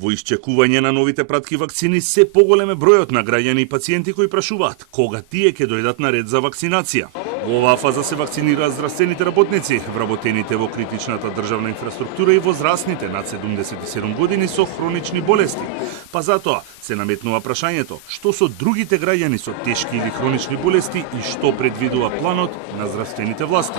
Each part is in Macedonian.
Во исчекување на новите пратки вакцини се поголем е бројот на граѓани и пациенти кои прашуваат кога тие ќе дојдат на ред за вакцинација. Во оваа фаза се вакцинираат здравствените работници, вработените во критичната државна инфраструктура и возрастните над 77 години со хронични болести. Па затоа се наметнува прашањето што со другите граѓани со тешки или хронични болести и што предвидува планот на здравствените власти.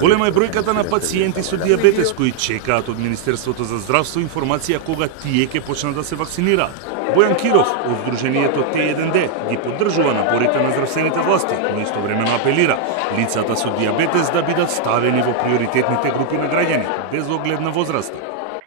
Голема е бројката на пациенти со дијабетес кои чекаат од Министерството за здравство информација кога тие ќе почнат да се вакцинираат. Бојан Киров од Сдруженијето Т1Д ги поддржува напорите на здравствените власти, но истовремено апелира лицата со дијабетес да бидат ставени во приоритетните групи на граѓани, без оглед на возраста.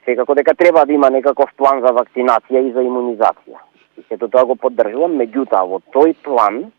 Секако дека треба да има некаков план за вакцинација и за имунизација. И сето тоа го поддржувам, меѓутоа во тој план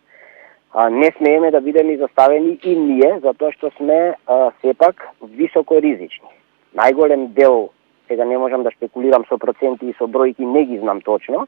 не смееме да бидеме заставени и ние, затоа што сме сепак високо ризични. Најголем дел, сега не можам да шпекулирам со проценти и со бројки, не ги знам точно,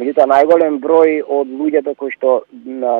меѓутоа најголем број од луѓето кои што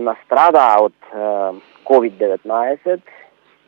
настрадаа од COVID-19,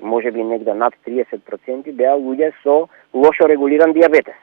може би негде над 30% беа луѓе со лошо регулиран дијабетес.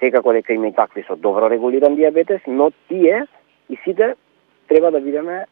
Секако дека има и такви со добро регулиран дијабетес, но тие и сите треба да бидеме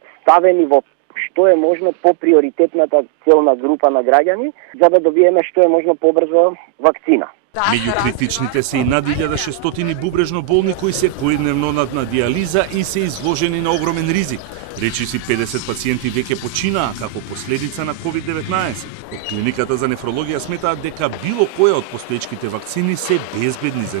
ставени во што е можно по приоритетната целна група на граѓани, за да добиеме што е можно побрзо вакцина. Меѓу критичните се и над 1600 бубрежно болни кои се секојдневно на диализа и се изложени на огромен ризик. Речиси 50 пациенти веќе починаа како последица на COVID-19. Од клиниката за нефрологија сметаат дека било која од постоечките вакцини се безбедни за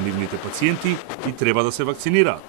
нивните пациенти и треба да се вакцинираат.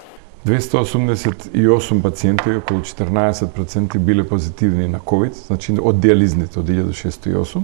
288 пациенти, околу 14% биле позитивни на COVID, значи од диализните, од 1608.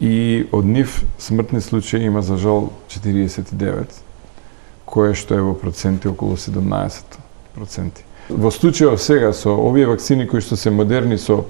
И од нив смртни случаи има за жал 49, кое што е во проценти околу 17%. Во случајот сега со овие вакцини кои што се модерни со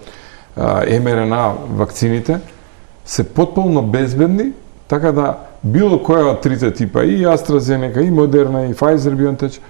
МРНА вакцините се потполно безбедни, така да било која од трите типа, и AstraZeneca, и Moderna, и Pfizer-BioNTech,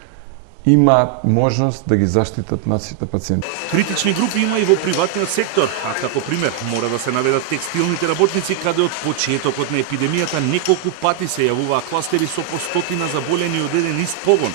имаат можност да ги заштитат нашите пациенти. Критични групи има и во приватниот сектор, а како пример мора да се наведат текстилните работници каде од почетокот на епидемијата неколку пати се јавуваа кластери со по стотина заболени од еден ист погон,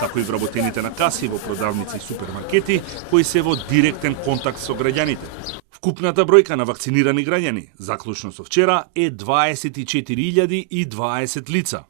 како и вработените на каси во продавници и супермаркети кои се во директен контакт со граѓаните. Вкупната бројка на вакцинирани граѓани, заклучно со вчера, е 24.020 лица.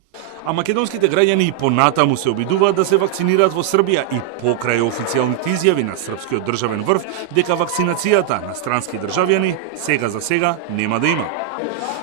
А македонските граѓани и понатаму се обидуваат да се вакцинираат во Србија и покрај официјалните изјави на српскиот државен врв дека вакцинацијата на странски државјани сега за сега нема да има.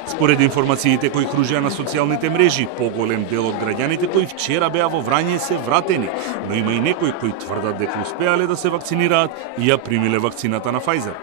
Според информациите кои кружеа на социјалните мрежи, поголем дел од граѓаните кои вчера беа во Врање се вратени, но има и некои кои тврдат дека успеале да се вакцинираат и ја примиле вакцината на Pfizer.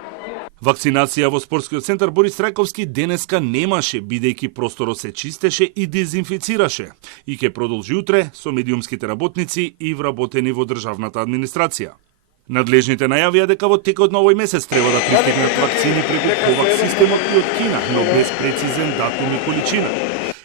Вакцинација во спортскиот центар Борис Трајковски денеска немаше, бидејќи просторот се чистеше и дезинфицираше и ќе продолжи утре со медиумските работници и вработени во државната администрација. Надлежните најавија дека во текот на овој месец треба да пристигнат вакцини преку ковакс системот и од Кина, но без прецизен датум и количина.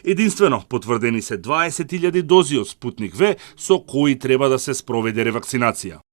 Единствено, потврдени се 20.000 дози од Спутник В, со кои треба да се спроведе ревакцинација.